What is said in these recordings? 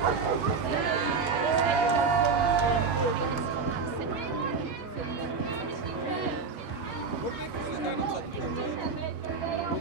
What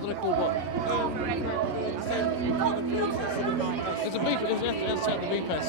do they call what? It's a beef. It's outside the beef pass.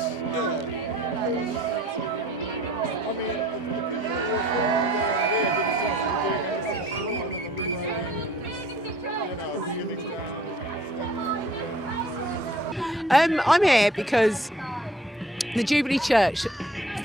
I'm here because the Jubilee Church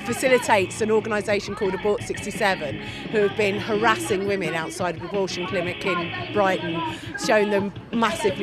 facilitates an organisation called Abort 67 who have been harassing women outside of an abortion clinic in Brighton, showing them massive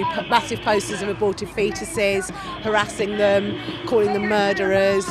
posters of aborted fetuses, harassing them, calling them murderers,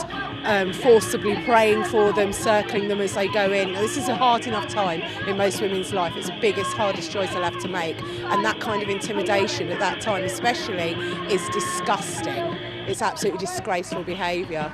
forcibly praying for them, circling them as they go in. Now, this is a hard enough time in most women's life. It's the biggest, hardest choice they'll have to make, and that kind of intimidation at that time especially is disgusting. It's absolutely disgraceful behaviour.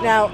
Now,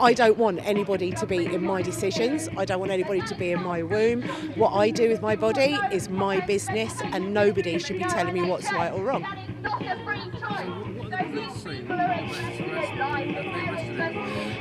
I don't want anybody to be in my decisions. I don't want anybody to be in my womb. What I do with my body is my business, and nobody should be telling me what's right or wrong.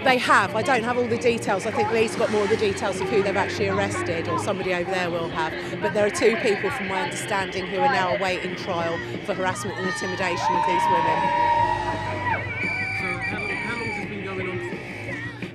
They have. I don't have all the details. I think Lee's got more of the details of who they've actually arrested, or somebody over there will have. But there are 2 people, from my understanding, who are now awaiting trial for harassment and intimidation of these women.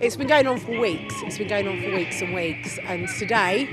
It's been going on for weeks. It's been going on for weeks and weeks. And today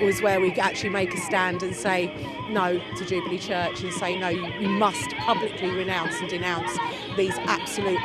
was where we actually make a stand and say no to Jubilee Church and say no, you must publicly renounce and denounce these absolute,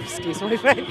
excuse my friend,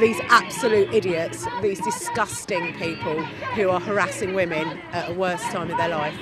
these absolute idiots, these disgusting people who are harassing women at a worst time of their life.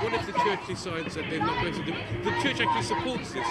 What if the church decides that they're not going to do? The church actually supports this.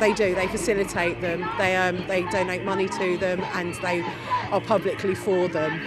They do. They facilitate them. They donate money to them, and they are publicly for them.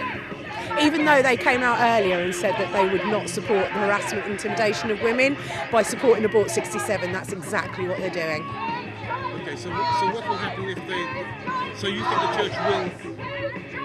Even though they came out earlier and said that they would not support the harassment and intimidation of women, by supporting Abort 67, that's exactly what they're doing. Okay, so what will happen if they? So you think the church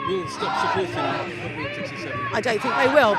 will stop supporting Abort 67? I don't think they will.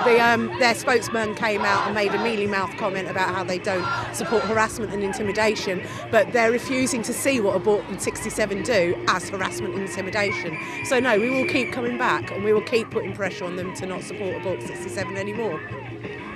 Their spokesman came out and made a mealy-mouthed comment about how they don't support harassment and intimidation, but they're refusing to see what Abort 67 do as harassment and intimidation. So no, we will keep coming back, and we will keep putting pressure on them to not support Abort 67 anymore.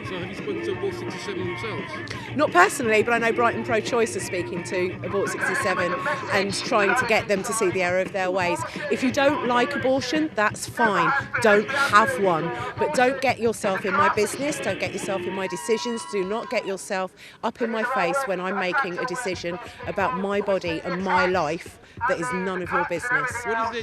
So have you spoken to Abort 67 themselves? Not personally, but I know Brighton ProChoice is speaking to Abort 67 and trying to get them to see the error of their ways. If you don't like abortion, that's fine. Don't have one. But don't get yourself in my business. Don't get yourself in my decisions. Do not get yourself up in my face when I'm making a decision about my body and my life that is none of your business. What is their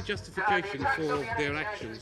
justification for their actions?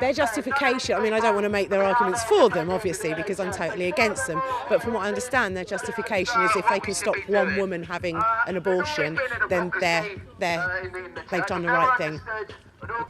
Their justification, I mean, I don't want to make their arguments for them, obviously, because I'm totally against them. But from what I understand, their justification is if they can stop one woman having an abortion, then they've done the right thing.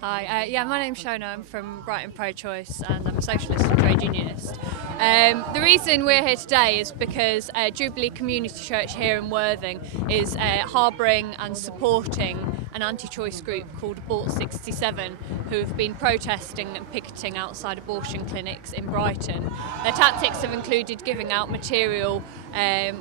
Hi, my name's Shona. I'm from Brighton ProChoice, and I'm a socialist and trade unionist. The reason we're here today is because Jubilee Community Church here in Worthing is harbouring and supporting an anti-choice group called Abort 67, who have been protesting and picketing outside abortion clinics in Brighton. Their tactics have included giving out material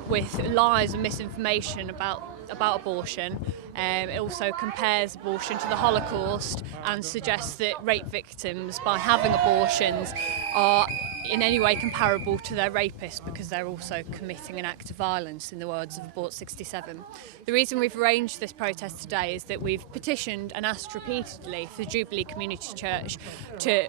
with lies and misinformation about abortion. It also compares abortion to the Holocaust and suggests that rape victims, by having abortions, are in any way comparable to their rapists because they're also committing an act of violence, in the words of Abort 67. The reason we've arranged this protest today is that we've petitioned and asked repeatedly for the Jubilee Community Church to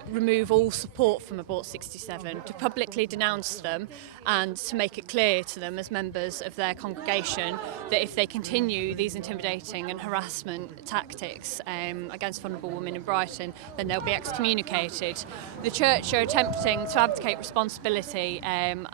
remove all support from Abort 67, to publicly denounce them and to make it clear to them as members of their congregation that if they continue these intimidating and harassment tactics against vulnerable women in Brighton, then they'll be excommunicated. The church are attempting to abdicate responsibility and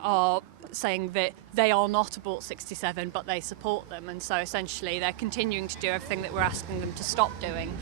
are saying that they are not Abort 67 but they support them, and so essentially they're continuing to do everything that we're asking them to stop doing.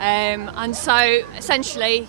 And so essentially,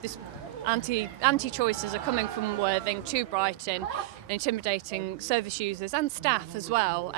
this anti-choicers are coming from Worthing to Brighton, intimidating service users and staff as well.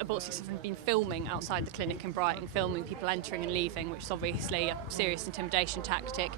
Abort 67 been filming outside the clinic in Brighton, filming people entering and leaving, which is obviously a serious intimidation tactic,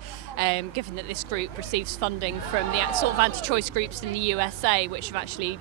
given that this group receives funding from the sort of anti-choice groups in the USA, which have actually,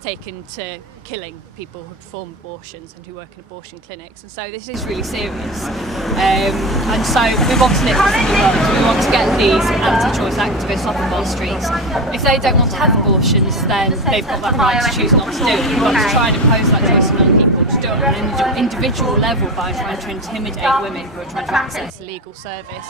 taken to killing people who perform abortions and who work in abortion clinics. And so this is really serious. And so we want to nip this in the bud. We want to get these anti-choice activists off of our streets. If they don't want to have abortions, then they've got that right to choose not to do it. We want to try and impose that choice on other people to do it on an individual level by trying to intimidate women who are trying to access a legal service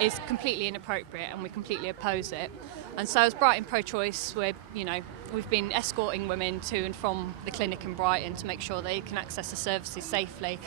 is completely inappropriate, and we completely oppose it. And so as Brighton Pro-Choice, we've been escorting women to and from the clinic in Brighton to make sure they can access the services safely.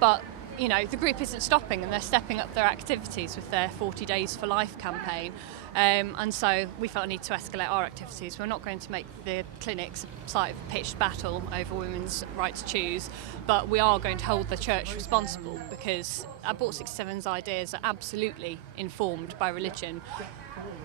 But the group isn't stopping, and they're stepping up their activities with their 40 Days for Life campaign. And so we felt a need to escalate our activities. We're not going to make the clinics a site of pitched battle over women's right to choose, but we are going to hold the church responsible, because Abort 67's ideas are absolutely informed by religion.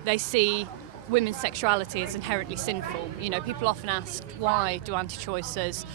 They see women's sexuality is inherently sinful. People often ask, why do anti-choicers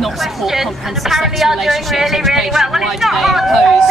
not support comprehensive sex relationships education? Why do they oppose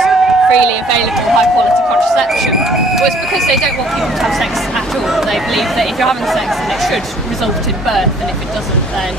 freely available high-quality contraception? Well, it's because they don't want people to have sex at all. They believe that if you're having sex, then it should result in birth, and if it doesn't, then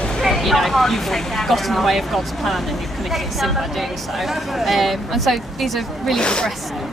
you've got in the way of God's plan and you've committed a sin by doing so. And so these are really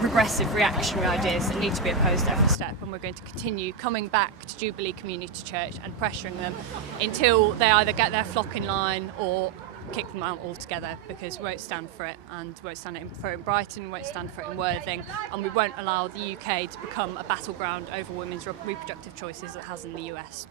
regressive, reactionary ideas that need to be opposed at every step, and we're going to continue coming back to Jubilee Community Church and pressuring them until they either get their flock in line or kick them out altogether, because we won't stand for it, and we won't stand for it in Brighton, we won't stand for it in Worthing, and we won't allow the UK to become a battleground over women's reproductive choices it has in the US.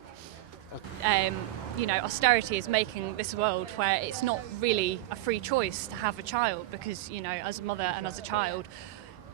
Austerity is making this world where it's not really a free choice to have a child, because, as a mother and as a child,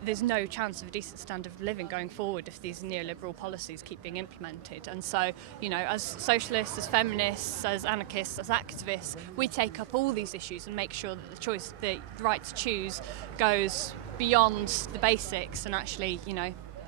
there's no chance of a decent standard of living going forward if these neoliberal policies keep being implemented. And so, as socialists, as feminists, as anarchists, as activists, we take up all these issues and make sure that the right to choose goes beyond the basics and actually,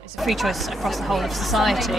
it's a free choice across the whole of society.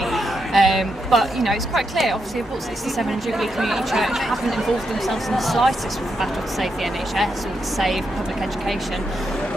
But it's quite clear, obviously Abort 67 and Jubilee Community Church haven't involved themselves in the slightest with the battle to save the NHS or to save public education.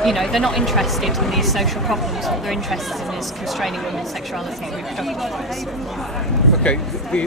They're not interested in these social problems. What they're interested in is constraining women's sexuality and reproductive rights. Okay,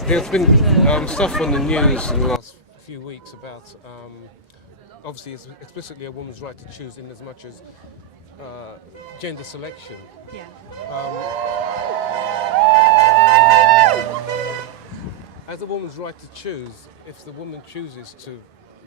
there's been stuff on the news in the last few weeks about, obviously it's explicitly a woman's right to choose in as much as gender selection. Yeah. As a woman's right to choose, if the woman chooses to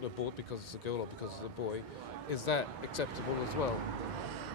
abort because it's a girl or because it's a boy, is that acceptable as well?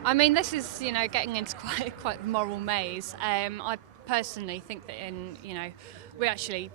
I mean, this is, getting into quite a moral maze. I personally think that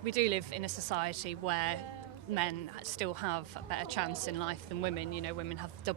we do live in a society where men still have a better chance in life than women. Women have the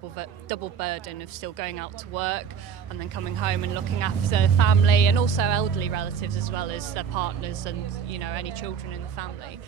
double burden of still going out to work and then coming home and looking after family, and also elderly relatives as well as their partners and any children in the family.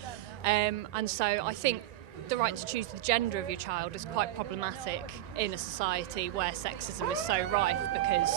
And so I think the right to choose the gender of your child is quite problematic in a society where sexism is so rife, because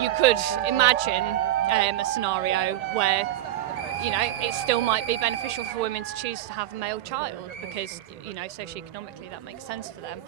you could imagine a scenario where it still might be beneficial for women to choose to have a male child because, socioeconomically that makes sense for them.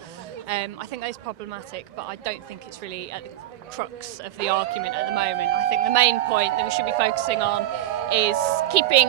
I think that is problematic, but I don't think it's really at the crux of the argument at the moment. I think the main point that we should be focusing on is keeping,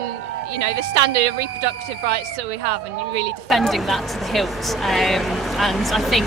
the standard of reproductive rights that we have and really defending that to the hilt. And I think,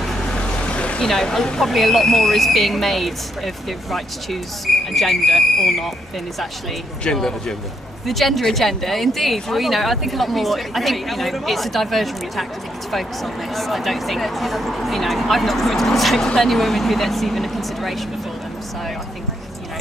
probably a lot more is being made of the right to choose a gender or not than is actually... Gender agenda. The gender agenda, indeed. Well, I think a lot more. I think it's a diversionary tactic to focus on this. I don't think, I've not come into contact with any women who that's even a consideration for them. So I think,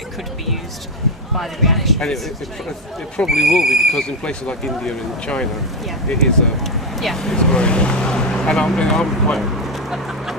it could be used by the reaction. And it probably will be, because in places like India and China, it is it's growing. And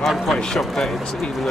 I'm quite shocked that it's even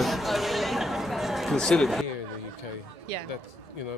considered here in the UK. Yeah. That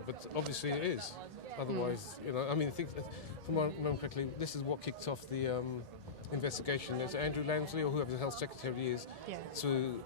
but obviously it is. Otherwise, I think, if I remember correctly, this is what kicked off the investigation as Andrew Lansley or whoever the health secretary is to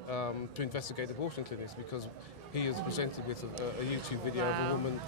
investigate abortion clinics, because he is presented with a YouTube video of a woman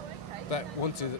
that wanted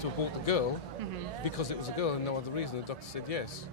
to abort the girl because it was a girl and no other reason. The doctor said yes.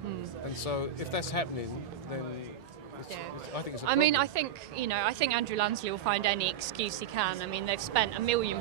And so if that's happening, then I think it's a problem. I think Andrew Lansley will find any excuse he can. I mean, they've spent £1 million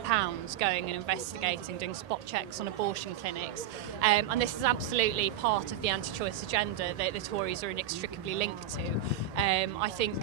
going and investigating, doing spot checks on abortion clinics, and this is absolutely part of the anti-choice agenda that the Tories are inextricably linked to. I think,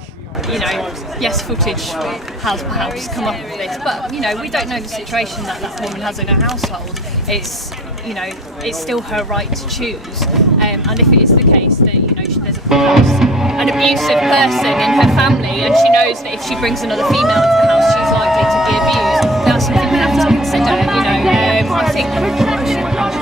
yes, footage has perhaps come up with this, but we don't know the situation that woman has in her household. It's still her right to choose, and if it is the case that there's an abusive person in her family, and she knows that if she brings another female into the house, she's likely to be abused, that's something we have to consider. I think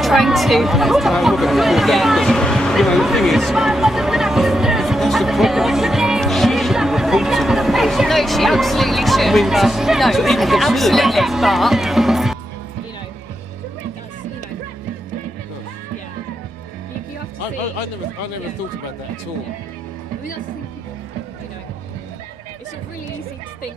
trying to. The thing is, that's the problem. She should report to them. No, she absolutely should. Absolutely, but. I never thought about that at all. I mean, that's the thing, it's sort of really easy to think,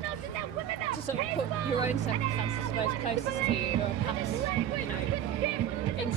to sort of put your own circumstances most closest to you, or perhaps, in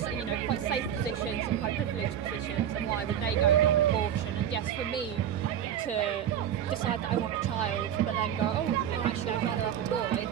quite safe positions and quite privileged positions, and why would they go and have an abortion? And yes, for me to decide that I want a child, but then go, actually I'd rather have a boy,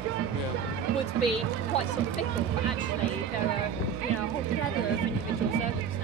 would be quite sort of fickle, but actually there are, a whole plethora of individual circumstances.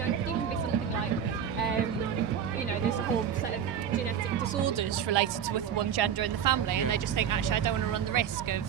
It can be something like, there's a whole set of genetic disorders related to with one gender in the family, and they just think, actually, I don't want to run the risk of,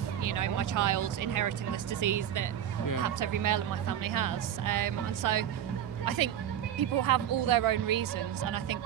my child inheriting this disease that perhaps every male in my family has. And so I think people have all their own reasons, and I think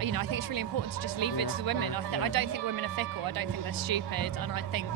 it's really important to just leave it to the women. I don't think women are fickle. I don't think they're stupid, and I think,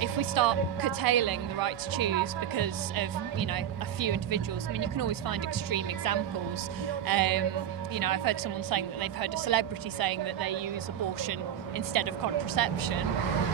if we start curtailing the right to choose because of, a few individuals, you can always find extreme examples. I've heard someone saying that they've heard a celebrity saying that they use abortion instead of contraception.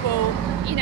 Well, you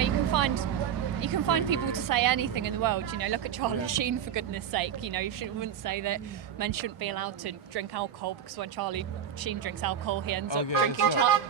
can find people to say anything in the world. Look at Charlie Sheen, for goodness sake. You wouldn't say that men shouldn't be allowed to drink alcohol, because when Charlie Sheen drinks alcohol, he ends up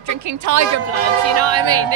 drinking tiger blood. You know what I mean?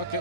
Okay.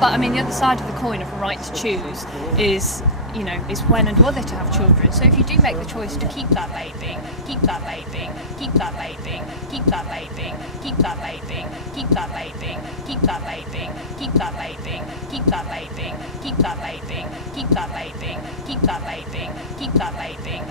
But the other side of the coin of a right to choose is when and whether to have children. So if you do make the choice to keep that baby, keep that baby, keep that baby, keep that baby, keep that baby, keep that baby, keep that baby, keep that baby, keep that baby, keep that baby, keep that baby, keep that baby, keep that baby,